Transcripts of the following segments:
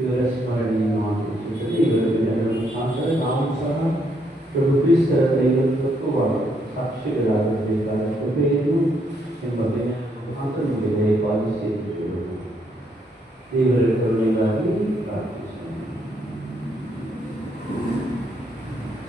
ಇವರ ಸ್ಮರಣೆಯನ್ನು ಆಚರಿಸುತ್ತದೆ. ಇವರ ಜನರ ಮುಖಾಂತರ ನಾವು ಸಹ ಪ್ರಭು ಕ್ರಿಸ್ತರ ದೈವತ್ವಕ್ಕೂ ಸಾಕ್ಷಿಗಳಾಗಬೇಕಾದ ಕೃಪೆಯನ್ನು ಎಂಬ ಮುಖಾಂತರ ನಮಗೆ ದಯಪಾಲಿಸಿರುವುದು. ದೇವರ ಕರುಣೆಗಾಗಿ ಪ್ರಾರ್ಥಿಸೋಣ.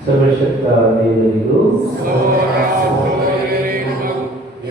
ಸರ್ವಶಕ್ತ ದೇವರಿಗೂ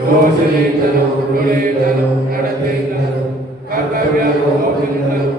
ಯೋಚನೆಯಿಂದಲೂ ನುಡಿಯಿಂದಲೂ ನಡತೆಯಿಂದಲೂ ಕರ್ತವ್ಯ ಲೋಪದಿಂದಲೂ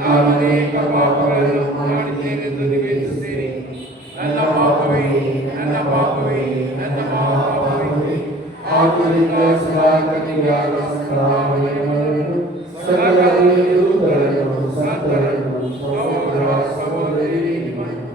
ನಾನು ಅನೇಕ ಪಾಪಗಳನ್ನು ಮಾಡಿದ್ದೇನೆಂದು ನಿವೇದಿಸುತ್ತೇನೆ. ನನ್ನ ಪಾಪವೇ ನನ್ನ ಪಾಪವೇ ನನ್ನ ಪಾಪವೇ. ಆತ್ಮದಿಂದ ಸದಾಗತಿಯಾದ ಸದಾವಯವನ್ನು ಸಕಲ ದೂತರನ್ನು ಸಂತರನ್ನು ಸಹೋದರ ಸಹೋದರಿ ನಿಮ್ಮನ್ನು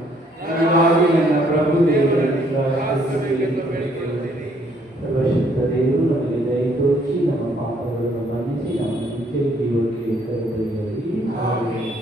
ನನಗಾಗಿ ನನ್ನ ಪ್ರಭು ದೇವರಲ್ಲಿ ಪ್ರಾರ್ಥಿಸಬೇಕೆಂದು ಬೇಡಿಕೊಳ್ಳುತ್ತೇನೆ. ಸರ್ವಶಕ್ತ ದೇವರು ನಮಗೆ ದಯ ತೋರಿಸಿ ನಮ್ಮ ಪಾಪಗಳನ್ನು ಮನ್ನಿಸಿ ನಮ್ಮ ನಿತ್ಯ ಜೀವಕ್ಕೆ ಕರೆದೊಯ್ಯಲಿ. ಆಮೆನ್.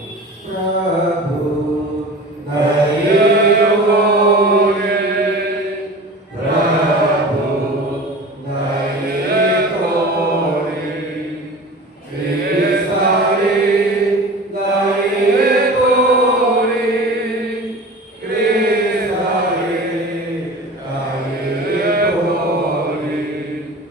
ಪ್ರಭು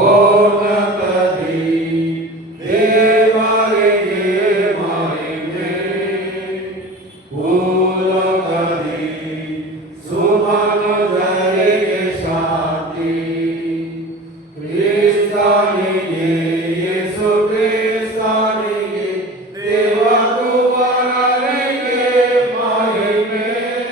Oh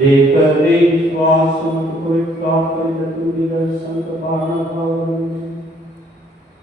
देखते विश्वास ಮತ್ತು ಪವಿತ್ರಾತ್ಮದಿಂದ ತುಂಬಿದ ಸಂತ ಬಾಣಭಾವವನ್ನು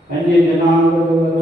ಅನ್ಯ ಜನಾಂಗದವರ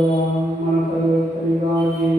ಮನಪರಿವರ್ತನೆಗಾಗಿ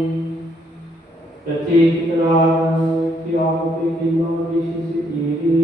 ಪ್ರತ್ಯೇಕಿತರಾದ ವ್ಯಕ್ತಿಯಾಗಬೇಕೆಂದು ಆದೇಶಿಸಿದ್ದೀರಿ.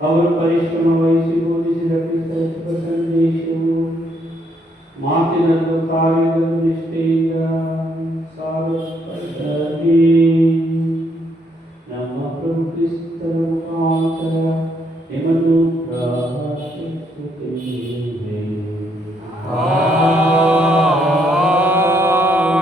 ಅವರು ಪರಿಶ್ರಮ ವಹಿಸಿ ಬೋಧಿಸಿದ ಕ್ರಿಸ್ತ ಸಂದೇಶವು ಮಾತಿನಲ್ಲೂ ಕಾರ್ಯದಲ್ಲೂ ನಿಷ್ಠೆಯಿಂದ ಸಾಗಲ್ಪಡಲಿ. ನಮ್ಮ ಪ್ರಭು ಕ್ರಿಸ್ತನ ಮುಖಾಂತರ ನಿಮ್ಮನ್ನು ಪ್ರಾರ್ಥಿಸುತ್ತೇವೆ.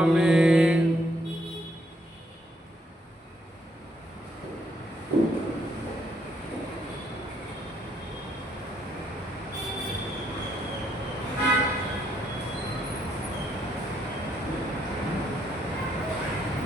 ಆಮೆನ್.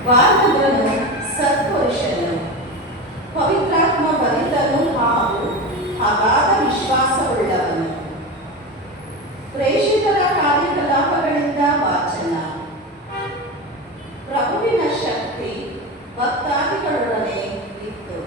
ಬಾರ್ನಬನು ಸತ್ಪುರುಷನು, ಪವಿತ್ರಾತ್ಮ ಭರಿತನು ಹಾಗೂ ಅಗಾಧ ವಿಶ್ವಾಸವುಳ್ಳವನು. ಪ್ರೇಷಿತರ ಕಾರ್ಯಕಲಾಪಗಳಿಂದ ವಾಚನ. ಪ್ರಭುವಿನ ಶಕ್ತಿ ಭಕ್ತಾದಿಗಳೊಡನೆ ಇತ್ತು.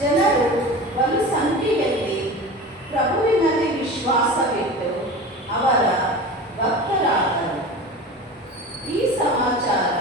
ಜನರು ಬಲು ಸಂಖ್ಯೆಯಲ್ಲಿ ಪ್ರಭುವಿನಲ್ಲಿ ವಿಶ್ವಾಸವಿಟ್ಟು ಅವರ ಭಕ್ತರಾದರು. ಈ ಸಮಾಚಾರ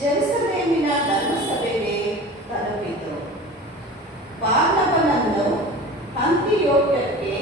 ಜೆರುಸಲೇಮಿನ ಧರ್ಮಸಭೆಗೆ ತಲುಪಿತು. ಬಾರ್ನಬನನ್ನು ಅಂತಿಯೋಕ್ಯಕ್ಕೆ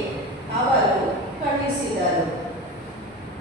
ಅವರು ಕಳುಹಿಸಿದರು.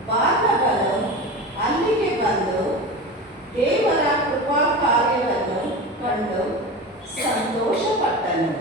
ಬಾರ್ನಬನು ಅಲ್ಲಿಗೆ ಬಂದು ದೇವರ ಕೃಪಾ ಕಾರ್ಯವನ್ನು ಕಂಡು ಸಂತೋಷಪಟ್ಟನು.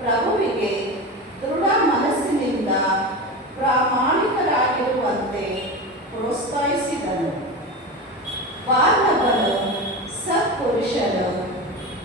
ಪ್ರಭುವಿಗೆ ದೃಢ ಮನಸ್ಸಿನಿಂದ ಪ್ರಾಮಾಣಿಕರಾಗಿರುವಂತೆ ಪ್ರೋತ್ಸಾಹಿಸಿದನು. ಬಾರ್ನಬನು ಸತ್ಪುರುಷನು,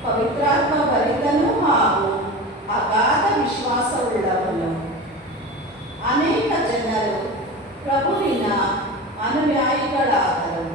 ಪವಿತ್ರಾತ್ಮ ಭರಿತನು ಹಾಗೂ ಅಗಾಧ ವಿಶ್ವಾಸವುಳ್ಳವನು. ಅನೇಕ ಜನರು ಪ್ರಭುವಿನ ಅನುಯಾಯಿಗಳಾದರು.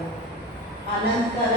ಅನಂತರ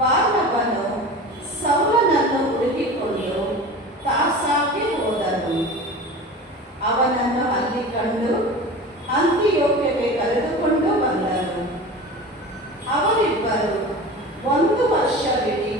ಬಾರ್ನಬನು ಸೌಲನನ್ನು ಹುಡುಕಿಕೊಂಡು ತಾರ್ಸಕ್ಕೆ ಹೋದನು. ಅವನನ್ನು ಅಲ್ಲಿ ಕಂಡು ಅಂತಿಯೋಕ್ಯಕ್ಕೆ ಕರೆದುಕೊಂಡು ಬಂದನು. ಅವರಿಬ್ಬರು 1 ವರ್ಷವಿಡೀ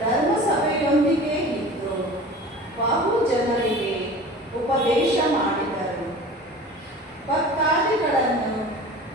ಧರ್ಮಸಭೆಯೊಂದಿಗೆ ಇದ್ದು ಬಹು ಜನರಿಗೆ ಉಪದೇಶ ಮಾಡಿದರು. ಭಕ್ತಾದಿಗಳನ್ನು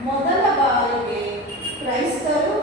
ಮೊದಲ ಬಾರಿಗೆ ಕ್ರೈಸ್ತರು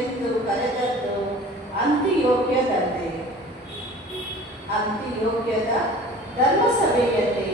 ಎಂದು ಕರೆದದ್ದು ಅಂತಿಯೋಕ್ಯದಲ್ಲೇ. ಅಂತಿಯೋಕ್ಯದ ಧರ್ಮಸಭೆಯಲ್ಲಿ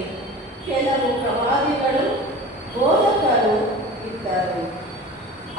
ಕೆಲವು ಪ್ರವಾದಿಗಳು ಬೋಧಕರು ಇದ್ದರು.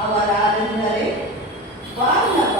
ಅವರಾರೆಂದರೆ ಬಾರ್ನಬ,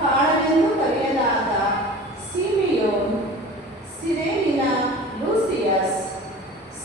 ಕಾಳವೆಂದು ಕರೆಯಲಾದ ಸಿಮಿಯೋನ್, ಸಿರೇನಿನ ಲೂಸಿಯಸ್,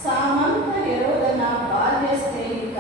ಸಾಮಂತ ಹೆರೋದನ ಬಾಲ್ಯ ಸ್ನೇಹಿತ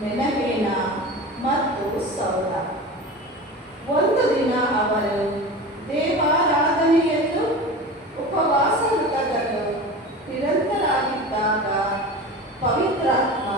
ಮೆನಹೇನ ಮತ್ತು ಸೌಲ. ಒಂದು ದಿನ ಅವರು ದೇವಾರಾಧನೆಯಲ್ಲೂ ಉಪವಾಸ ವೃತದಲ್ಲೂ ನಿರಂತರಾಗಿದ್ದಾಗ ಪವಿತ್ರಾತ್ಮ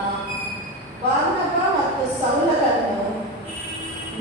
ಬಾರ್ನಬ ಮತ್ತು ಸೌಲರನ್ನು,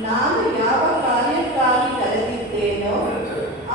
ನಾನು ಯಾವ ಕಾರ್ಯಕ್ಕಾಗಿ ಕರೆದಿದ್ದೇನೋ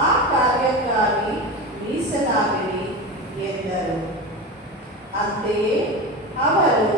ಆ ಕಾರ್ಯಕ್ಕಾಗಿ ಮೀಸಲಾಗಿರಿ ಎಂದರು. ಅಂತೆಯೇ ಅವರು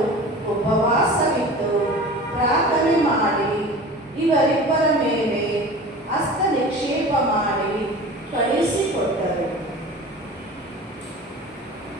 ಉಪವಾಸವಿದ್ದು ಪ್ರಾರ್ಥನೆ ಮಾಡಿ ಇವರಿಬ್ಬರ ಮೇಲೆ ಹಸ್ತ ನಿಕ್ಷೇಪ ಮಾಡಿ ಕಳುಹಿಸಿಕೊಟ್ಟರು.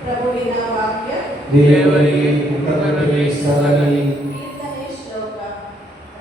ಪ್ರಭುವಿನ ವಾಕ್ಯ. ದೇವರಿಗೆ ಕೃತಜ್ಞತೆ ಸಲ್ಲಲಿ. ಕೀರ್ತನೆ ಶ್ಲೋಕ.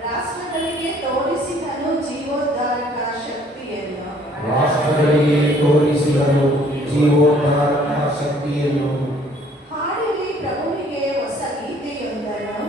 ರಾಷ್ಟ್ರಗಳಿಗೆ ತೋರಿಸಿದನು ಜೀವೋದ್ಧಾರಕ ಶಕ್ತಿಯನ್ನು. ರಾಷ್ಟ್ರಗಳಿಗೆ ತೋರಿಸಿದರು ಜೀವೋದ್ಧಾರಕ ಶಕ್ತಿಯನ್ನು. ಹಾಡಿರಿ ಪ್ರಭುವಿಗೆ ಹೊಸ ಗೀತೆಯೊಂದನ್ನು,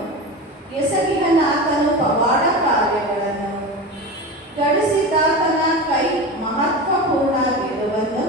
ಎಸಗಿದನಾತನು ಪವಾಡ ಕಾರ್ಯಗಳನ್ನು, ಗಳಿಸಿದಾತನ ಕೈ ಮಹತ್ವಪೂರ್ಣ ಗೆಲುವನ್ನು,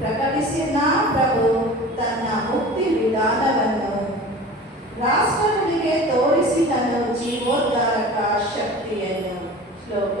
ಪ್ರಕಟಿಸಿದ ಪ್ರಭು ತನ್ನ ಮುಕ್ತಿ ವಿಧಾನವನ್ನು. ರಾಷ್ಟ್ರಗಳಿಗೆ ತೋರಿಸಿದನು ಜೀವೋದ್ಧಾರಕ ಶಕ್ತಿಯನ್ನು. ಶ್ಲೋಕ.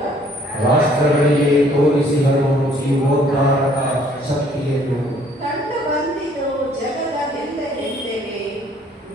ರಾಷ್ಟ್ರಗಳಿಗೆ ತೋರಿಸಿದರು ಜೀವೋದ್ಧಾರಕ ಶಕ್ತಿಯನ್ನು. ಕಂಡು ಬಂದಿತು ಜಗದ ಎಲ್ಲೆಡೆಗೆ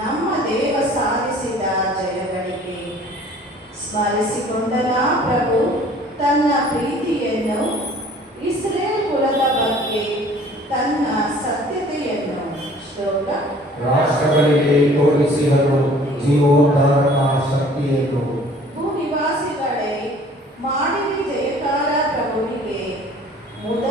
ನಮ್ಮ ದೇವ ಸಾಧಿಸಿದ ಜಯಗಳಿಗೆ. ಸ್ಮರಿಸಿಕೊಂಡನ ಪ್ರಭು ತನ್ನ ಪ್ರೀತಿಯನ್ನು, ಇಸ್ರೇಲ್ ಕುಲದ ಬಗ್ಗೆ ತನ್ನ ಸತ್ಯತೆಯನ್ನು. ಶ್ಲೋಕ. ರಾಷ್ಟ್ರಗಳಿಗೆ ತೋರಿಸಿದರು ಜೀವೋದ್ಧಾರಕ ಶಕ್ತಿಯನ್ನು. ಭೂನಿವಾಸಿಗಳೇ ಮಾಡಿರಿ ಜಯಕಾರ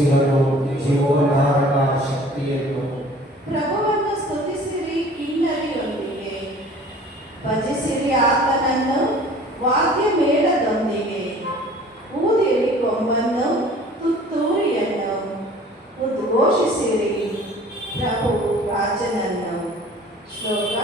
ತೋರಿಸಿಹನು ಜೀವೋದ್ಧಾರಕ ಶಕ್ತಿಯನ್ನು. ಪ್ರಭುವನ್ನು ಸ್ತುತಿಸಿರಿ ಕಿನ್ನರಿಯೊಂದಿಗೆ, ಭಜಿಸಿರಿ ಆತನನ್ನು ವಾದ್ಯ ಮೇಳದೊಂದಿಗೆ, ಊದಿರಿ ಕೊಂಬನ್ನು ತುತ್ತೂರಿಯನ್ನು, ಉದ್ಘೋಷಿಸಿರಿ ಪ್ರಭು ರಾಜನನ್ನು. ಶ್ಲೋಕ.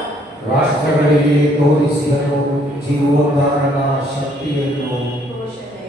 ರಾಷ್ಟ್ರಗಳಿಗೆ ತೋರಿಸಿಹನು ಜೀವೋದ್ಧಾರಕ ಶಕ್ತಿಯನ್ನು. ಘೋಷಣೆ.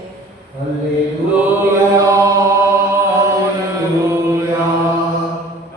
Hallelujah, hallelujah,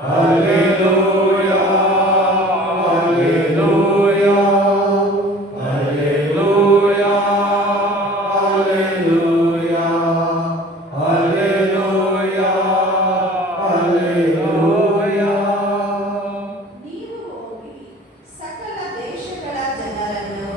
hallelujah, hallelujah, hallelujah, hallelujah, hallelujah, hallelujah. ನೀವು ಹೋಗಿ ಸಕಲ ದೇಶಗಳ ಜನರನ್ನು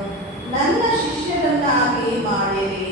ನನ್ನ ಶಿಷ್ಯರನ್ನಾಗಿ ಮಾಡಿರಿ,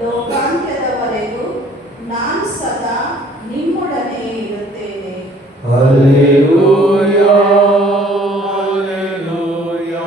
ಲೋಕಾಂತ್ಯದವರೆಗೂ ನಾನು ಸದಾ ನಿಮ್ಮೊಡನೆ ಇರುತ್ತೇನೆ. Hallelujah, hallelujah,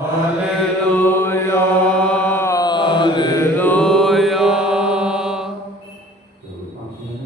hallelujah, hallelujah.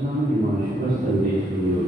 ನಾನು ನಿಮ್ಮ ಶುಭ ಸಂದೇಶವನ್ನು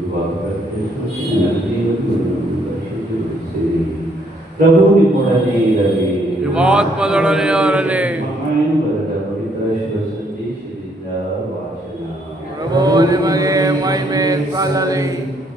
ದರ್ಶಿಸಿರಿ. ಪ್ರಭು ನಿಮ್ಮೊಡನೆ ಇರಲಿ. ಆತ್ಮದೊಡನೆ ಅವರಲ್ಲಿ ಮಹಾಯನು ಬರೆದ ಪವಿತ್ರ ಶುಭ ಸಂದೇಶದಿಂದ ವಾಚನ. ಪ್ರಭು ನಿಮಗೆ ಮಹಿಮೆ ಸಲ್ಲಲಿ.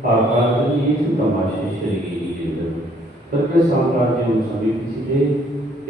ಆ ಕಾಲದಲ್ಲಿ ಯೇಸು ತಮ್ಮ ಶಿಷ್ಯರಿಗೆ ಹೇಳಿದರು, ಸ್ವರ್ಗ ಸಾಮ್ರಾಜ್ಯವು ಸಮೀಪಿಸಿದೆ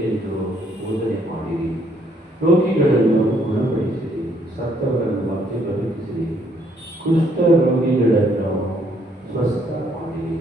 ಎಂದು ಬೋಧನೆ ಮಾಡಿರಿ. ರೋಗಿಗಳನ್ನು ಗುಣಪಡಿಸಿರಿ, ಸತ್ತವರನ್ನು ಮತ್ತೆ ಬದುಕಿಸಿರಿ, ಕುಷ್ಠ ರೋಗಿಗಳನ್ನು ಸ್ವಸ್ಥ ಮಾಡಿರಿ,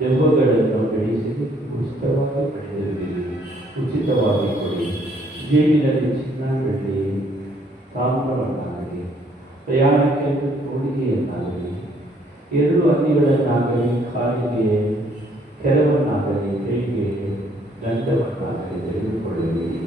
ದೆವ್ವಗಳನ್ನು ಬೆಳೆಸಿರಿ, ಉಚಿತವಾಗಿ ಪಡೆದಿರುವಿರಿ, ಉಚಿತವಾಗಿ ಕೊಡಿ. ಜೇಬಿನಲ್ಲಿ ಚಿನ್ನ ಬೆಳ್ಳಿ ತಾಮ್ರವನ್ನಾಗಲಿ, ಪ್ರಯಾಣಕ್ಕೆ ತೋಳಿಗೆಯನ್ನಾಗಲಿ, 2 ಅಂಗಿಗಳನ್ನಾಗಲಿ, ಕಾಲಿಗೆ ಕೆಲವನ್ನಾಗಲಿ, ಕೈಗೆ ದಂಡವನ್ನಾಗಲಿ ತೆಗೆದುಕೊಳ್ಳಬೇಡಿ.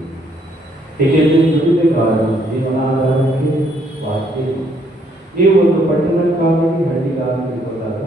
ಏಕೆಂದರೆ ದುಡಿಮೆಗಾರನು ಜೀವನಾಧಾರಕ್ಕೆ ವಾದ್ಯನು. ನೀವು ಒಂದು ಪಟ್ಟಣಕ್ಕಾಗಲಿ ಹಳ್ಳಿಗಾಗಲಿ ಹೋದಾಗ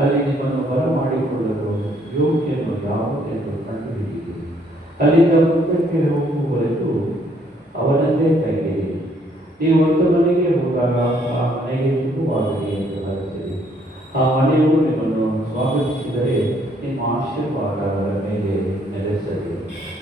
ಅಲ್ಲಿ ನಿಮ್ಮನ್ನು ಬರಮಾಡಿಕೊಳ್ಳಲು ಯೋಗ್ಯನು ಯಾವುದೆಂದು ಕಂಡುಹಿಡಿಯಿರಿ. ಅಲ್ಲಿಂದ ಮುಂದಕ್ಕೆ ಹೋಗುವವರೆಗೂ ಅವನನ್ನೇ ತೆಗೆಯಿರಿ. ನೀವು ಒಂದು ಮನೆಗೆ ಹೋದಾಗ ಆ ಮನೆಗೆ ಶುಭವಾಗಲಿ ಎಂದು ಹರಸಿರಿ. ಆ ಮನೆಯು ನಿಮ್ಮನ್ನು ಸ್ವಾಗತಿಸಿದರೆ ನಿಮ್ಮ ಆಶೀರ್ವಾದ ಅವರ ಮೇಲೆ ನೆಲೆಸಲಿ.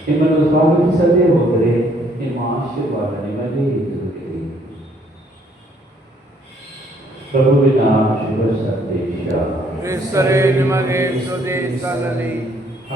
ನಿಮ್ಮನ್ನು ಸ್ವಾಗತಿಸದೇ ಹೋದರೆ ನಿಮ್ಮ ಆಶೀರ್ವಾದ ನಿಮಗೆ ಇರುತ್ತದೆ. ಪ್ರಭುವಿನ ಶುಭ ಸಂದೇಶ. ಕ್ರಿಸ್ತರೇ ನಿಮಗೆ ಸ್ತುತಿ ಸಲ್ಲಲಿ.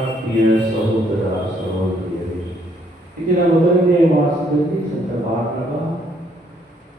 ಆತ್ಮೀಯ ಸಹೋದರ ಸಹೋದರಿಯರೇ, ಇಂದಿನ ಮೊದಲನೇ ಮಾಸದಲ್ಲಿ ಸಂತ ಬಾರ್ನಬ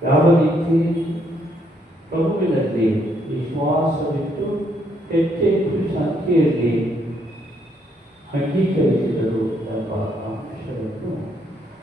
ಯಾವ ರೀತಿ ಪ್ರಭುವಿನಲ್ಲಿ ವಿಶ್ವಾಸವಿಟ್ಟು ಹೆಚ್ಚೆಚ್ಚು ಸಂಖ್ಯೆಯಲ್ಲಿ ಅಂಗೀಕರಿಸಿದರು ಎಂಬ ಅಂಶವನ್ನು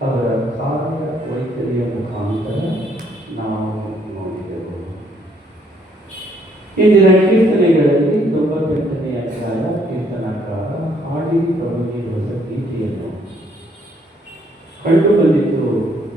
ಅವರ ಕಾರ್ಯ ವೈಖರಿಯ ಮುಖಾಂತರ ನಾವು ನೋಡಿದೆವು. ಇಂದಿನ ಕೀರ್ತನೆಗಳಲ್ಲಿ 98ನೇ ಅಧ್ಯಾಯ ಕೀರ್ತನಕಾರ ಹಾಡಿರಿ ಪ್ರಭುವಿಗೆ ಹೊಸ ಗೀತೆಯನ್ನು ಕಂಡುಬಂದಿದ್ದು.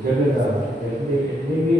ಜಗದ ಎಲ್ಲೆಗೆ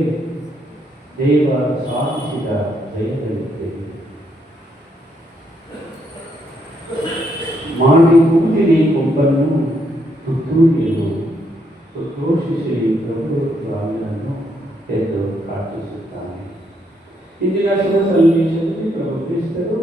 ದೇವ ಸಾಧಿಸಿದ ಜಯಗಳಿದೆ. ಮಾಡಿ ಊದಿರಿ ಕೊಂಬನ್ನು ತುತ್ತೂರಿಯನ್ನು, ಉದ್ಘೋಷಿಸಿರಿ ಪ್ರಭು ರಾಜನನ್ನು ಎಂದು ಪ್ರಾರ್ಥಿಸುತ್ತಾನೆ. ಇಂದಿನ ಶುಭ ಸಂದೇಶದಲ್ಲಿ ಪ್ರಭು ಕ್ರಿಸ್ತರು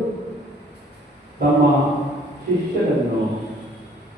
ತಮ್ಮ ಶಿಷ್ಯರನ್ನು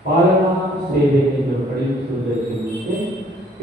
ಪಾಲನಾ ಸೇವೆಯನ್ನು ಕಳುಹಿಸುವುದಕ್ಕೆ ಮುಂಚೆ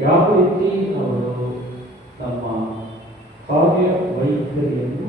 ಯಾವ ರೀತಿ ಅವರು ತಮ್ಮ ಕಾವ್ಯ ವೈಖರಿಯನ್ನು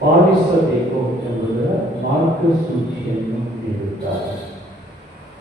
ಪಾಲಿಸಬೇಕು ಎಂಬುದರ ಮಾರ್ಗಸೂಚಿಯನ್ನು ನೀಡುತ್ತಾರೆ.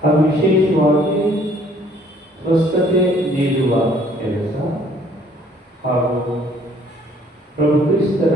ಅದು ವಿಶೇಷವಾಗಿ ಸ್ವಸ್ಥತೆ ನೀಡುವ ಕೆಲಸ ಹಾಗೂ ಪ್ರಭು ಕ್ರಿಸ್ತರ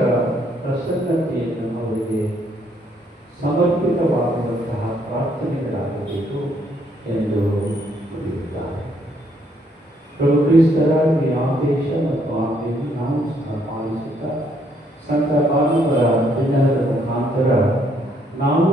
ಪ್ರಸನ್ನತೆಯನ್ನು ಅವರಿಗೆ ಸಮರ್ಪಿತವಾಗುವಂತಹ ಪ್ರಾರ್ಥನೆಗಳಾಗಬೇಕು ಎಂದು ನುಡಿಯುತ್ತಾರೆ. ಪ್ರಭು ಕ್ರಿಸ್ತರ ಈ ಆದೇಶ ಮತ್ತು ಆಜ್ಞೆಯನ್ನು ನಾವು ಸಹ ಪಾಲಿಸುತ್ತಾ ಸಂತ ಬಾರ್ನಬರ ದಿನದ ಮುಖಾಂತರ ನಾವು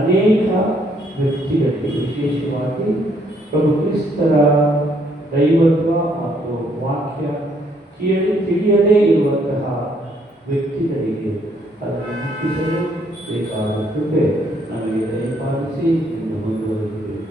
ಅನೇಕ ವ್ಯಕ್ತಿಗಳಿಗೆ, ವಿಶೇಷವಾಗಿ ಪ್ರಭು ಕ್ರಿಸ್ತರ ದೈವತ್ವ ಮತ್ತು ವಾಕ್ಯ ತಿಳಿಯದೇ ಇರುವಂತಹ ವ್ಯಕ್ತಿಗಳಿಗೆ ಅದನ್ನು ಮುಟ್ಟಿಸಲು ಬೇಕಾದ ಕೃಪೆ ನಮಗೆ ದಯಪಾಲಿಸಿ ಇನ್ನು ಮುಂದುವರಿಸಬೇಕು.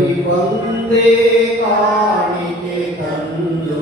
ಒಂದೇ ಕಾಣಿಕೆ ತಂದು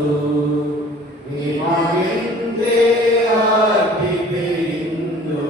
ನಿಮಗೆಂದೇ ಅರ್ಪಿಪೆಂದು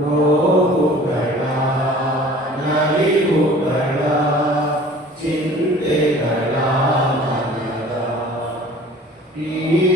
ನೋವುಗಳ ನಲಿವುಗಳ ಚಿಂತೆಗಳ ಮನದ ಈ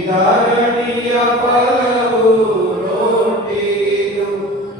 ಧರಣಿಯ ಫಲವು ರೋಟಿಯು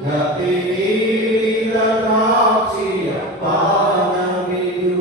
ಗತಿ ನೀಡಿದ ದ್ರಾಕ್ಷಿಯ ಪಾನವಿಯು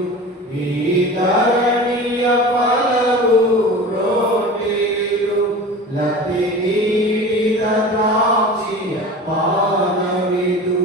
ಈ ಧರಣಿಯ ಫಲವು ರೋಟಿಯು ಲತಿ ನೀಡಿದ ದ್ರಾಕ್ಷಿಯ ಪಾನವಿದು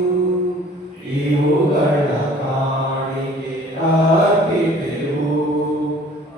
ಇವುಗಳ ಕಾಣಿಕೆ ಅರ್ಪಿತೆವು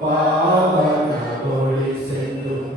ಪಾವನಗೊಳಿಸೆಂದು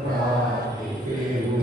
ಪ್ರಾರ್ಥಿಸೆವು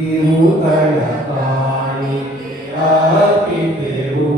ಇವುಗಳ ಕಾಣಿಕೆ ಅರ್ಪಿತೆವು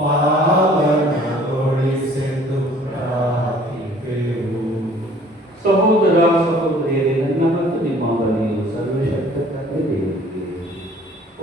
ಪಾವನಗೊಳಿಸೆಂದು ಪ್ರಾರ್ಥಿಸೆವು. ಸಹೋದರ ಸಹೋದರಿಯರೇ, ನನ್ನ ಮತ್ತು ನಿಮ್ಮ ಬಳಿಯು ಸರ್ವಶಕ್ತ ದೇವರಿಗೆ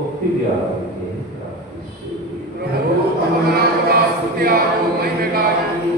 ಒಪ್ಪಿಗೆಯಾಗುವಂತೆ ಪ್ರಾರ್ಥಿಸುತ್ತೇವೆ. ಪ್ರಭು ತಮ್ಮನಾದ ಸ್ತುತಿಯಾಗು ಮಹಿಮೆಗಾಗಿ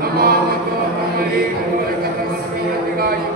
ನಮ್ಮ ಮತ್ತು ನಮ್ಮಲ್ಲಿ ಕರ್ತವ್ಯಗಳಿಗಾಗಿ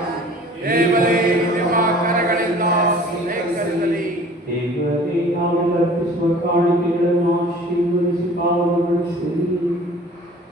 ದೇವರೇ ನಿಮ್ಮ ಕರಗಳಿಂದ ಸ್ವೀಕರಿಸಲಿ. ದೇವರೇ, ನಾವೆಲ್ಲ ಅರ್ಪಿಸುವ ಕಾಣಿಕೆಗಳನ್ನು ಆಶೀರ್ವದಿಸಿ ಪಾವನಗೊಳಿಸಿರಿ.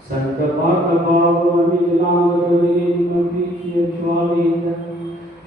ಸಂತ ಭಾಗವನ್ನು ಜನಾಂಗದವರಿಗೆ ನಿಮ್ಮ ಪ್ರೀತಿಯ ಜ್ವಾಲೆಯಿಂದ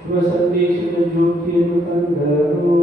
ಶುಭ ಸಂದೇಶದ ಜ್ಯೋತಿಯನ್ನು ತಂದರು.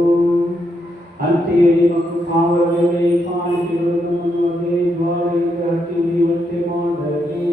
ಅಂತೆಯೇ ನಿಮ್ಮ ಕೃಪಾವರದಲ್ಲಿ ಕಾಣಿಕೆಗಳು ನಮ್ಮನ್ನು ಅದೇ ಜ್ವಾಲೆಯಿಂದ ಹತ್ತಿ ಉರಿಯುವಂತೆ ಮಾಡಲಿ.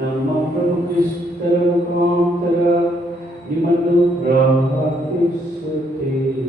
ನಮ್ಮ ಪ್ರಭು ಕ್ರಿಸ್ತರ ಮುಖಾಂತರ ನಿಮ್ಮನ್ನು ಪ್ರಾರ್ಥಿಸುತ್ತೇವೆ.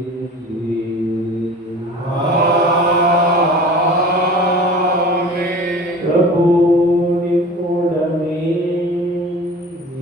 ಪ್ರಭು ನಿಮ್ಮೊಡನೆ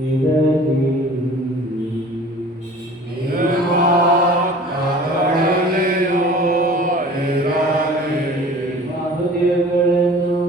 ಇರಲಿ. ಹೃದಯಗಳನ್ನು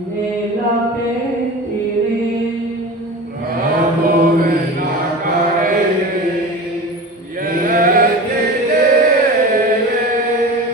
ಮೇಲಕ್ಕೆತ್ತಿರಿ.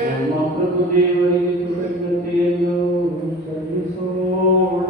ನಮ್ಮ ಪ್ರಭು ದೇವರಿಗೆ ಕೃತಜ್ಞತೆಯನ್ನು ಸಲ್ಲಿಸೋಣ.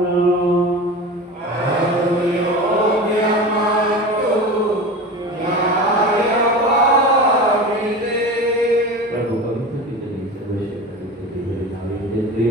ಪ್ರಭು ಪವಿತ್ರತೆಯಲ್ಲಿ ಸರ್ವಶಕ್ತನಿಗೆ ದೇವರೇ, ನಾವೆಲ್ಲರೂ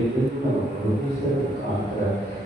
ನಮ್ಮ ಪ್ರಭುಸರ ಮುಖಾಂತರ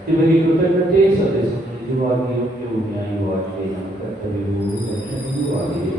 ನಿಮಗೆ ಕೃತಜ್ಞತೆ ಸಲ್ಲಿಸುವುದು ನಿಜವಾಗಿ ಯೋಗ್ಯವೂ ನ್ಯಾಯವಾಗಿದೆ, ನಮ್ಮ ಕರ್ತವ್ಯವೂ ರಕ್ಷಣೆಯೂ ಆಗಿದೆ.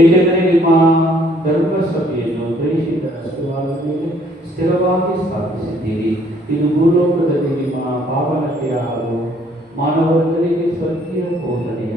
ಏಕೆಂದರೆ ನಿಮ್ಮ ಧರ್ಮಸಭೆಯನ್ನು ಪರಿಶುದ್ಧ ರಸ್ತುವಾದ ಮೇಲೆ ಸ್ಥಿರವಾಗಿ ಸ್ಥಾಪಿಸಿದ್ದೀರಿ. ಇದು ಭೂಲೋಕದಲ್ಲಿ ನಿಮ್ಮ ಪಾವನತೆಯ ಹಾಗೂ ಮಾನವರಿಗೆ ಸ್ವರ್ಗೀಯ ಬೋಧನೆಯ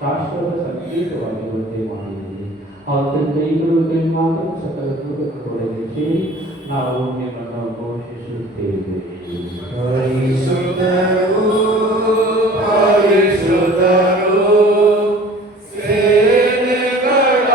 ಶಾಶ್ವತ ಸಂಕೇತವಾಗಿರುವಂತೆ ಮಾಡಿದ್ದೀರಿ. ಆದ್ದರಿಂದ ಈಗಲೂ ಮಾತನ್ನು ಸಕಲ ದೂರದೊಳಗೆ ಸೇರಿ ನಾವು ನಿಮ್ಮನ್ನು ಘೋಷಿಸುತ್ತೇವೆ. ಪರಿಶುದ್ಧರು, ಪರಿಶುದ್ಧರು, ಸೇನೆಗಳ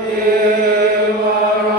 ದೇವರಾದ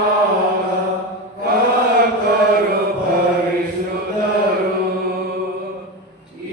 ಕರ್ತರು ಪರಿಶುದ್ಧರು.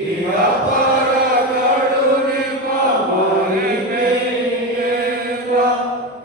ಇಹಪರಗಳು ನಿಮ್ಮ ಮಹಿಮೆಯಿಂದ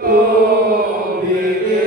ತೋರಿದೆ.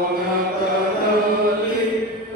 ಮಹೋನ್ನತದಲ್ಲಿ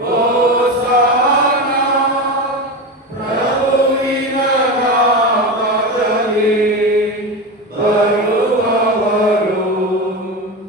ಹೋಸನ್ನ, ಪ್ರಭುವಿನ ನಾಮದಲ್ಲಿ ಬರುವವರು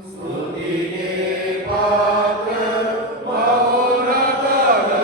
ಸ್ತುತಿಗೆ ಪಾತ್ರರು. ಮಹೋನ್ನತದಲ್ಲಿ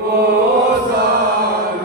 ಹೋಸನ್ನ.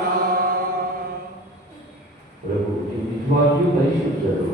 ಪ್ರಭು ನಿಜವಾಗಿಯೂ ಪರಿಶುದ್ಧರು,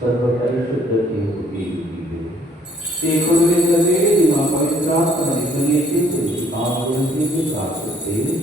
ಸರ್ವ ಪರಿಶುದ್ಧತೆಯು ನೀಡುತ್ತಿದೆ. ಏಕವಿಲ್ಲದೆ ನಿಮ್ಮ ಪವಿತ್ರಾತ್ಮನಿಂದಲೇ ತಿಳಿಸಿ ನಾವು ಹೀಗೆ ಪ್ರಾರ್ಥಿಸುತ್ತೇವೆ.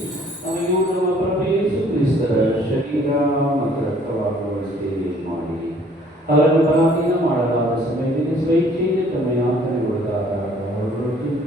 ನಮಗೂ ನಮ್ಮ ಪ್ರಭು ಯೇಸು ಕ್ರಿಸ್ತರ ಶರೀರ ಮತ್ತು ರಕ್ತವಾಗುವಂತೆ ಮಾಡಿ ಅವರನ್ನು ಪರಾಧೀನ ಮಾಡಲಾದ ಸಮಯದಲ್ಲಿ ಸ್ವಇಚ್ಛೆಯಿಂದ ತಮ್ಮ ಯಾತನೆಗೊಳಗಾದ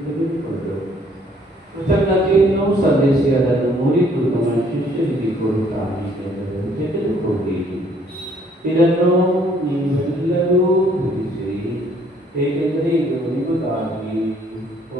ತೆಗೆದುಕೊಂಡು ಕೃತಜ್ಞತೆಯನ್ನು ಸಲ್ಲಿಸಿ ಅದನ್ನು ಮುರಿದು ತಮ್ಮ ಶಿಷ್ಯರಿಗೆ ಕೊಡುತ್ತಾ ತೆಗೆದುಕೊಳ್ಳಿ. ಇದನ್ನು ನೀವೆಲ್ಲರೂ ತಿಳಿಸಿರಿ, ಏಕೆಂದರೆ ಇದು ನಿಮಗಾಗಿ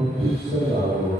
ಒಪ್ಪಿಸಲಾಗುವ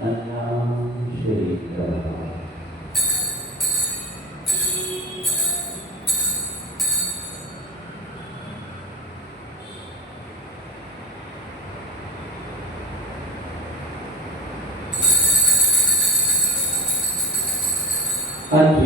ನನ್ನ ಶರೀರ.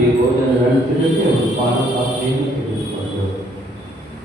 ನಿನಗೆ ಭೋಜನ ನಡೆಸಿದಂತೆ ಅವರು ಪಾನಪಾತ್ರೆಯನ್ನು ತೆಗೆದುಕೊಂಡರು.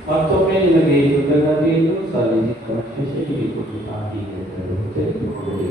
ಮತ್ತೊಮ್ಮೆ ನಿನಗೆ ಕೃತಜ್ಞತೆಯನ್ನು ಸಲ್ಲಿಸಿ ತಮ್ಮ ಶಿಷ್ಯರಿಗೆ ಕೊಟ್ಟು ಹೀಗೆಂದರು, ತೆಗೆದುಕೊಳ್ಳಿ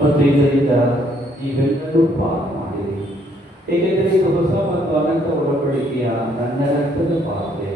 ಮತ್ತು ಇದರಿಂದ ನೀವೆಲ್ಲರೂ ಪಾನ ಮಾಡಿರಿ, ಏಕೆಂದರೆ ಇದು ಹೊಸ ಮತ್ತು ಅನಂತ ಒಡಂಬಡಿಕೆಯ ನನ್ನ ರಕ್ತದ ಪಾತ್ರೆ.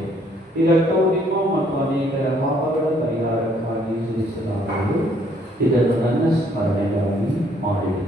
ಈ ರಕ್ತವು ನಿಮ್ಮ ಮತ್ತು ಅನೇಕರ ಪಾಪಗಳ ಪರಿಹಾರಕ್ಕಾಗಿ ಸುರಿಸಲಾಗುವುದು. ಇದನ್ನು ನನ್ನ ಸ್ಮರಣೆಗಾಗಿ ಮಾಡಿರಿ.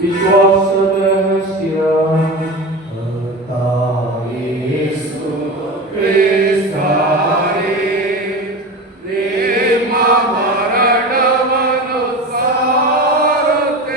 ವಿಶ್ವಾಸದ ರಹಸ್ಯ. ಯೇಸು ಕ್ರಿಸ್ತನೇ ನಿಮ್ಮ ಮರಣವನ್ನು ಸಾರುತ್ತೇವೆ,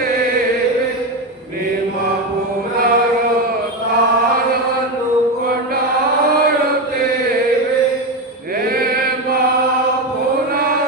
ನಿಮ್ಮ ಪುನರುತ್ಥಾನವನ್ನು ಕೊಂಡಾಡುತ್ತೇವೆ, ನಿಮ್ಮ ಪುನರಾಗಮನವನ್ನು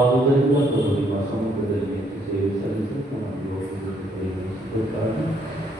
ಆದುದರಿಂದ ಪ್ರಭು ನಿಮ್ಮ ಸಮ್ಮುಖದಲ್ಲಿ ಸೇವೆ ಸಲ್ಲಿಸುತ್ತ ನಮಗೆ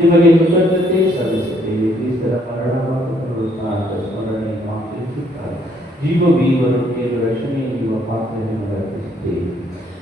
ನಿಮಗೆ ಕೃತಜ್ಞತೆ ಸಲ್ಲಿಸುತ್ತೇವೆ. ಕ್ರಿಸ್ತರ ಮರಣ ಮತ್ತು ಪುನರುತ್ಥಾನದ ಸ್ಮರಣೆಯನ್ನು ಆಚರಿಸುತ್ತಾರೆ. ಜೀವವೀವರೊಂದಿಗೆ ರಕ್ಷಣೆ ನೀಡುವ ಪಾತ್ರೆಯನ್ನು ಅರ್ಪಿಸುತ್ತೇವೆ.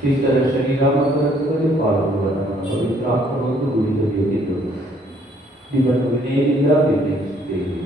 ಕ್ರಿಸ್ತರ ಶರೀರ ಮತ್ತು ರಕ್ತದಲ್ಲಿ ಪಾಲ್ಗೊಳ್ಳುವ ನಮ್ಮ ಪವಿತ್ರ ಆತ್ಮವನ್ನು ಉಳಿಸಬೇಕೆಂದು ನಿಮ್ಮನ್ನು ವಿನಯದಿಂದ ವಿನಯಿಸುತ್ತೇವೆ.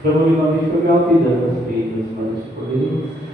ಪ್ರಭು ನಿಮ್ಮ ವಿಶ್ವವ್ಯಾಪಿ ಧರ್ಮಸಭೆಯನ್ನು ಸ್ಮರಿಸಿಕೊಳ್ಳಿರಿ.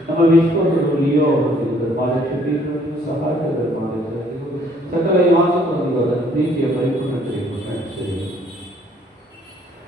ನಮ್ಮ ವಿಶ್ವಾಸಗಳು ಲಿಯೋ ಅವರೊಂದಿಗೆ ಧರ್ಮಾಧ್ಯಕ್ಷತೆಯನ್ನು ಸಹಾಯಕ ಧರ್ಮಾಧ್ಯಕ್ಷರಿಗೂ ಸಕಲ ಯಾಜಕರೊಂದಿಗೆ ಅದರ ಪ್ರೀತಿಯ ಪರಿಪೂರ್ಣತೆಯನ್ನು ನಡೆಸಿರಿ.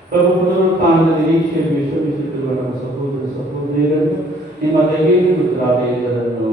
ಪ್ರಭು ಪುನರುತ್ಥಾನದ ನಿರೀಕ್ಷೆಯನ್ನು ವಿಶ್ವಸಿಸುತ್ತಿರುವ ನಮ್ಮ ಸಹೋದರ ಸಹೋದರಿಯರನ್ನು ನಿಮ್ಮ ದಯೆಯನ್ನು ಪುತ್ರಾಲಯಗಳನ್ನು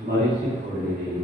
ಸ್ಮರಿಸಿಕೊಳ್ಳಿರಿ.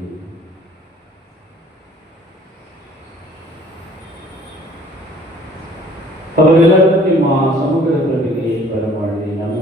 ಅವರೆಲ್ಲರೂ ನಿಮ್ಮ ಸಮಗ್ರ ಪ್ರತಿಗೆ ಬರಮಾಡಿರಿ. ನಮ್ಮ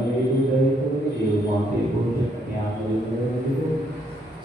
ದೇವು ಮಾತೆ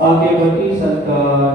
ಆಕೆ ಪತಿ ಸಂತ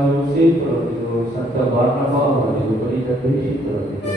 ಜೋಸೇಫರೊಂದಿಗೂ ಸಂತ ಬಾರ್ನಬಾ ಅವರೊಂದಿಗೂ ಪಡಿತ ಪ್ರೇಷಿತರೊಂದಿಗೂ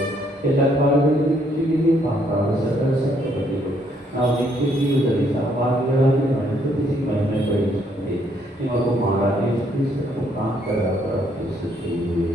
ಎಲ್ಲ ಕಾರ್ಯಗಳಲ್ಲಿ ಪಾಪಾದ ಸಕಲ ಸಂತಪತಿಗಳು ನಾವು ನಿತ್ಯ ಜೀವದಲ್ಲಿ ಸಹಭಾಗಿಗಳಾಗಿ ನಡೆಸುತ್ತಿಸಿ ಮಹಿಮೆ ಪಡಿಸುವಂತೆ ನಿಮ್ಮ ಕುಮಾರ ಯೇಸು ಕ್ರಿಸ್ತನ ಮುಖಾಂತರ ಪ್ರಾರ್ಥಿಸುತ್ತೇವೆ.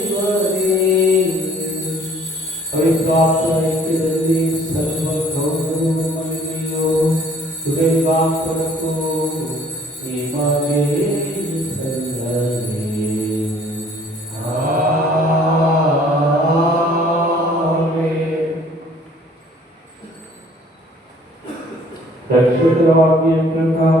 ರಕ್ಷಕರಾಗಿಯ ಪ್ರಕಾರ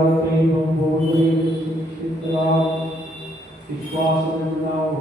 ವಿಶ್ವಾಸವನ್ನು ನಾವು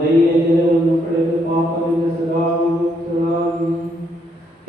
ದಯೆಯ ನೆರವನ್ನು ಪಡೆದು ಪಾಪದಿಂದ ಸದಾ ಮುಕ್ತರಾಗಿ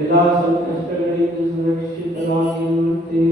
ಎಲ್ಲ ಸಂಕಷ್ಟಗಳಿಂದ ಸುರಕ್ಷಿತರಾಗಿರುವಂತೆ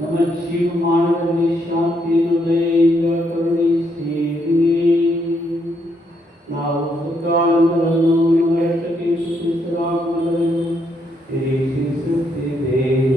ನಮ್ಮ ಜೀವಮಾನದಲ್ಲಿ ಶಾಂತಿಯನ್ನು ದಯೆಯಿಂದ ಕರುಣಿಸಿರಿ. ನಾವು ಸುಖಾನಂದವನ್ನು ನಿಮ್ಮ ರಕ್ಷಕ್ಕೆ ಸೂಚಿಸಲಾಗುವುದನ್ನು ನಿರೀಕ್ಷಿಸುತ್ತಿದ್ದೇವೆ.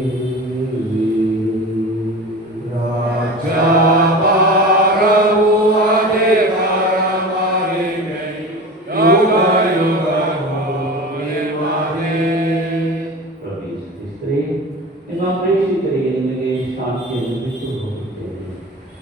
ನಿಮ್ಮ ಪ್ರೇಕ್ಷಕರಿಗೆ ನಿಮಗೆ ಶಾಂತಿಯನ್ನು ಬಿಟ್ಟು ಹೋಗುತ್ತೇನೆ,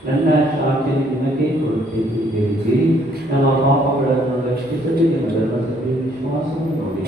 ನನ್ನ ಶಾಂತಿಯನ್ನು ನಿಮಗೆ ಕೊಡುತ್ತೇನೆ ಹೇಳಿರಿ. ನಮ್ಮ ಪಾಪಗಳನ್ನು ರಕ್ಷಿಸದೆ ನಿಮ್ಮ ಧರ್ಮಸಭೆ ವಿಶ್ವಾಸವನ್ನು ನೋಡಿ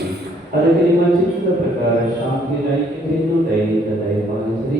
ಅದಕ್ಕೆ ನಿಮ್ಮ ಚಿತ್ರದ ಪ್ರಕಾರ ಶಾಂತಿ ಐಕ್ಯತೆಯನ್ನು ದಯೆಯಿಂದ ದಯಪಾಲಿಸಿ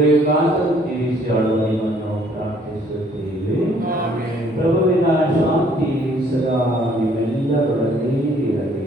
ಯುಗಾಂತವು ಜೀವಿಸಿ ಆಳುವ ನಿಮ್ಮನ್ನು ಪ್ರಾರ್ಥಿಸುತ್ತೇವೆ. ಪ್ರಭುವಿನ ಶಾಂತಿ ಸದಾ ನಿಮ್ಮೆಲ್ಲರೊಡನೆ ಇರಲಿ.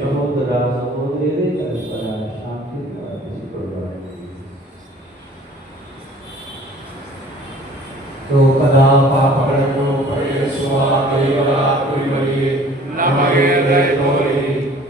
ಸಹೋದರ ಸಹೋದರಿಯರೇ, ಪರಸ್ಪರ ಶಾಂತಿ ಪ್ರಾರ್ಥಿಸಿಕೊಳ್ಳೋಣ. ಲೋಕದ ಪಾಪಗಳನ್ನು ಪರಿಹರಿಸುವ ದೇವರ ಕುರಿಮರಿಗೆ ನಮಗೆ ದಯೆ ತೋರಿ.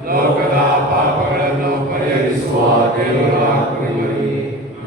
ಲೋಕದ ಪಾಪಗಳನ್ನು ಪರಿಹರಿಸುವ ದೇವರ ಕುರಿಮರಿಗೆ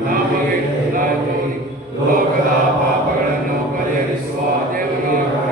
ನಮಗೆ ದಯೆ ತೋರಿ. ಲೋಕದ ಪಾಪಗಳನ್ನು ಪರಿಹರಿಸುವ ದೇವರ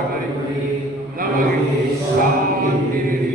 ಕುರಿಮರಿಗೆ ನಮಗೆ ಶಾಂತಿ ನೀಡಿ.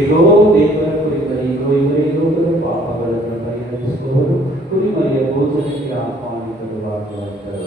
ಇಗೋ ದೇವರ ಕುರಿಮರಿಗೂ ಇವರೇ ಲೋಕದ ಪಾಪಗಳನ್ನು ಪರಿಹರಿಸುವವರು ಕುರಿಮರಿಯ ಭೋಜನಕ್ಕೆ ಆಹ್ವಾನಿತರಾಗುವಂತರು.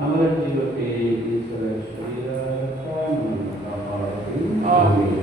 ಅವರ ಜೀವಕ್ಕೆ ಈಶ್ವರ ಶರೀರ ಕಾಪಾಡಲಿ. ಆಮೆನ್.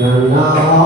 ನನ್ನ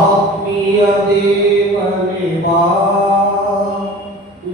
ಆತ್ಮೀಯ ದೇವನೇ ಬಾ,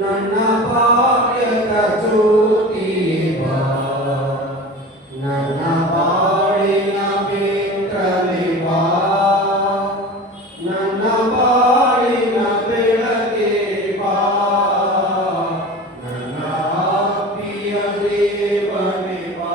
ನನ್ನ ಭಾಗ್ಯದ ಜ್ಯೋತಿ ಬಾ, ನನ್ನ ಬಾಳಿನ ಬೆಳಕೇ ಬಾ, ನನ್ನ ಬಾಳಿನ ಬೆಳಕೇ ಬಾ, ನನ್ನ ಆತ್ಮೀಯ ದೇವನೇ ಬಾ.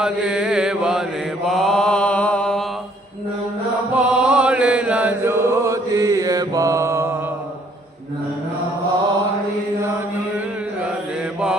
ದೇವನೇ ಬಾ, ನನ್ನ ಬಾಳಿನ ಜ್ಯೋತಿಯೇ ಬಾ, ನನ್ನ ಬಾಳಿನ ಬೆಳಕೇ ಬಾ,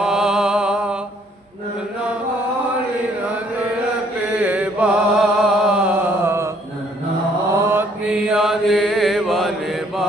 ನನ್ನ ಬಾಳಿನ ಬೆಳಕೇ ಬಾ, ನನ್ನ ಆತ್ಮೀಯ ದೇವನೇ ಬಾ.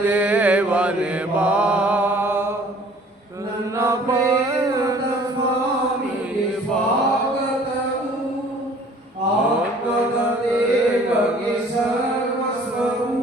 ದೇವನೇ ಬಾ, ನನ್ನ ಪ್ರೇಮದ ಸ್ವಾಮಿಗೆ ಸ್ವಾಗತವು, ಆತ್ಮದ ದೇವಗೆ ಸರ್ವಸ್ವವು.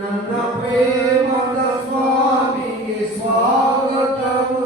ನನ್ನ ಪ್ರೇಮದ ಸ್ವಾಮಿಗೆ ಸ್ವಾಗತವು,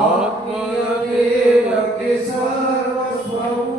ಆತ್ಮದ ದೇವಗೆ ಸರ್ವಸ್ವವು.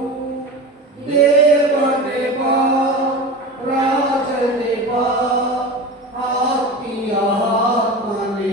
ದೇವನೇ ಬಾ, ರಾಜನೇ ಬಾ, ಆತ್ಮೀಯ ಆತ್ಮನೇ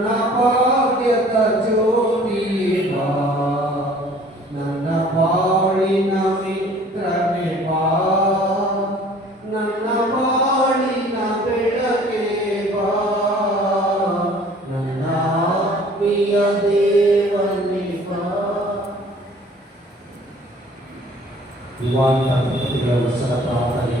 ವಿವಾಹಿತ ದಂಪತಿಗಳ ವರ್ಷದ ಪ್ರಾರ್ಥನೆ.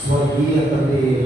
ಸ್ವರ್ಗೀಯ ತಂದೆಯೇ,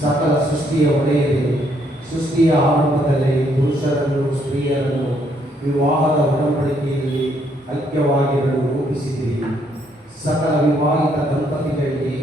ಸಕಲ ಸೃಷ್ಟಿಯ ಒಡೆಯದೆ, ಸೃಷ್ಟಿಯ ಆರಂಭದಲ್ಲಿ ಪುರುಷರನ್ನು ಸ್ತ್ರೀಯರನ್ನು ವಿವಾಹದ ಒಡಂಬಡಿಕೆಯಲ್ಲಿ ಐಕ್ಯವಾಗಿರಲು ರೂಪಿಸಿದಿರಿ. ಸಕಲ ವಿವಾಹಿತ ದಂಪತಿಗಳಿಗೆ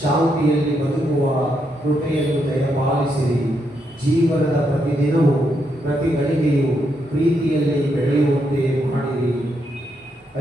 ಶಾಂತಿಯಲ್ಲಿ ಬದುಕುವ ಕೃಪೆಯನ್ನು ದಯಪಾಲಿಸಿರಿ. ಜೀವನದ ಪ್ರತಿದಿನವೂ ಪ್ರತಿ ಗಳಿಗೆಯೂ ಪ್ರೀತಿಯಲ್ಲಿ ಬೆಳೆಯುವಂತೆ ಮಾಡಿರಿ.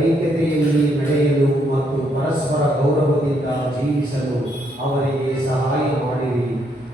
ಐಕ್ಯತೆಯಲ್ಲಿ ನಡೆಯಲು ಮತ್ತು ಪರಸ್ಪರ ಗೌರವದಿಂದ ಜೀವಿಸಲು ಅವರಿಗೆ ಸಹಾಯ ಮಾಡಿರಿ.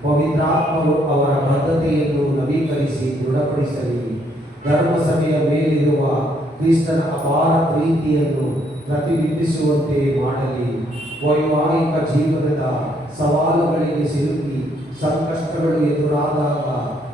ಪವಿತ್ರಾತ್ಮರು ಅವರ ಬದ್ಧತೆಯನ್ನು ನವೀಕರಿಸಿ ದೃಢಪಡಿಸಲಿ. ಧರ್ಮಸಭೆಯ ಮೇಲಿರುವ ಕ್ರಿಸ್ತನ ಅಪಾರ ಪ್ರೀತಿಯನ್ನು ಪ್ರತಿಬಿಂಬಿಸುವಂತೆ ಮಾಡಲಿ. ವೈವಾಹಿಕ ಜೀವನದ ಸವಾಲುಗಳಿಗೆ ಸಿಲುಕಿ ಸಂಕಷ್ಟಗಳು ಎದುರಾದಾಗ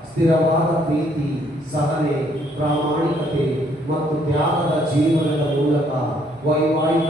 ಸ್ಥಿರವಾದ ಪ್ರೀತಿ, ಸಹನೆ, ಪ್ರಾಮಾಣಿಕತೆ ಮತ್ತು ತ್ಯಾಗದ ಜೀವನದ ಮೂಲಕ ವೈವಾಹಿಕ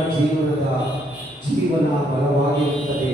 ಜೀವನ ಬಲವಾಗಿರುತ್ತದೆ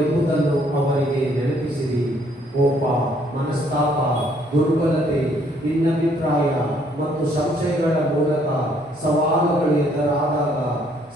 ಎಂಬುದನ್ನು ಅವರಿಗೆ ನೆನಪಿಸಿರಿ. ಕೋಪ, ಮನಸ್ತಾಪ, ದುರ್ಬಲತೆ, ಭಿನ್ನಾಭಿಪ್ರಾಯ ಮತ್ತು ಸಂಶಯಗಳ ಮೂಲಕ ಸವಾಲುಗಳು ಎದುರಾದಾಗ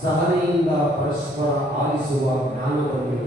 ಸಹನೆಯಿಂದ ಪರಸ್ಪರ ಆಲಿಸುವ ಜ್ಞಾನವನ್ನು,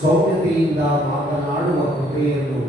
ಸೌಮ್ಯತೆಯಿಂದ ಮಾತನಾಡುವ ಕೃಪೆಯನ್ನು,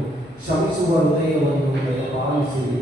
ಕ್ಷಮಿಸುವ ಹೃದಯವನ್ನು ದಯಪಾಲಿಸಿರಿ.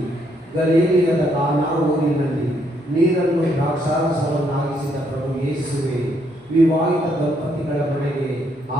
ಗಲಿಲಾಯದ ಕಾನಾ ಊರಿನಲ್ಲಿ ನೀರನ್ನು ದ್ರಾಕ್ಷಾರಸವನ್ನಾಗಿಸಿದ ಪ್ರಭು ಯೇಸುವೆ, ವಿವಾಹಿತ ದಂಪತಿಗಳ ಮನೆಗೆ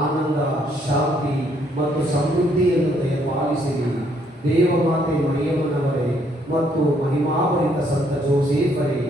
ಆನಂದ, ಶಾಂತಿ ಮತ್ತು ಸಮೃದ್ಧಿಯನ್ನು ದಯಪಾಲಿಸಿರಿ. ದೇವಮಾತೆ ಮರಿಯಮ್ಮನವರೇ ಮತ್ತು ಮಹಿಮಾಭರಿತ ಸಂತ ಜೋಸೇಫರೇ,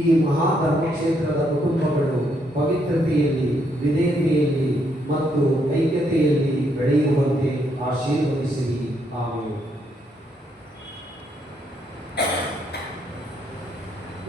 ಈ ಮಹಾಧರ್ಮಕ್ಷೇತ್ರದ ಕುಟುಂಬಗಳು ಪವಿತ್ರತೆಯಲ್ಲಿ, ವಿಧೇಯತೆಯಲ್ಲಿ ಮತ್ತು ಐಕ್ಯತೆಯಲ್ಲಿ ಬೆಳೆಯುವಂತೆ ಆಶೀರ್ವದಿಸಿರಿ. ಆಮೆನ್.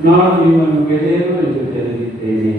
ನಾನು ನಿಮ್ಮನ್ನು ಗೆಳೆಯರು ಎಂದು ತಿಳಿದಿದ್ದೇನೆ.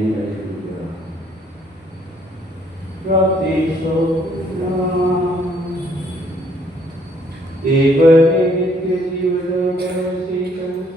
ದೇವರೇ, ನಿತ್ಯ ಜೀವದ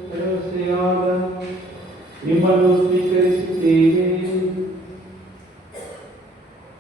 ಭರವಸೆಯಾದ ನಿಮ್ಮನ್ನು ಸ್ವೀಕರಿಸುತ್ತೇವೆ.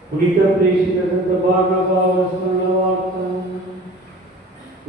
ಪುನೀತ ಪ್ರೇಷಿತ ಬಾರ್ನಬಾವರ ಸ್ಮರಣಾರ್ಥ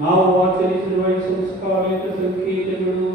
ನಾವು ಆಚರಿಸಿರುವ ಈ ಸಂಸ್ಕಾರಿತ ಸಂಕೇತಗಳು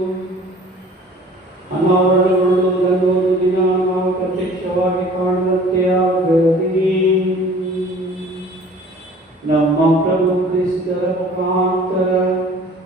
ಅನಾವರಣಗೊಳ್ಳುವುದನ್ನು ದಿನ ನಾವು ಪ್ರತ್ಯಕ್ಷವಾಗಿ ಕಾಣುವಂತೆ ಆಗಲಿ. ನಮ್ಮ ಪ್ರಭು ಕ್ರಿಸ್ತರ ಮುಖಾಂತರ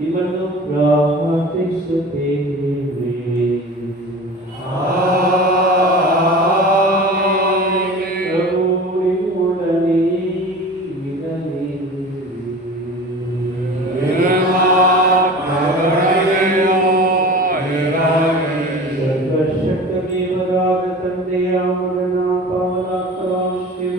ನಿಮ್ಮನ್ನು ಪ್ರಾರ್ಥಿಸುತ್ತೇವೆ.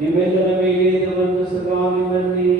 ನಿಮ್ಮೆಲ್ಲರ ಮೇಲೆ ಇದು ಬಂದು ಸದಾ ನಿಮ್ಮಲ್ಲಿ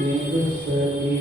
ನೆಲೆಸಲಿ.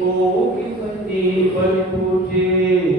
ಹೋಗಿ ಬನ್ನಿ, ಬಲಿ ಪೂಜೆ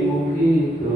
ಮುಗಿಯಿತು.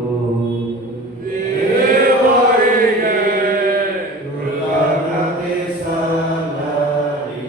ದೇವರಿಗೆ ಕೃತಜ್ಞತೆ ಸಲ್ಲಲಿ.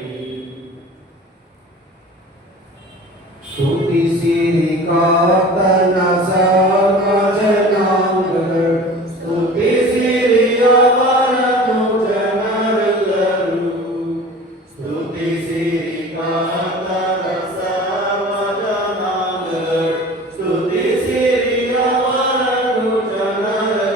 ಸ್ತುತಿಸಿರಿ ಕರ್ತನ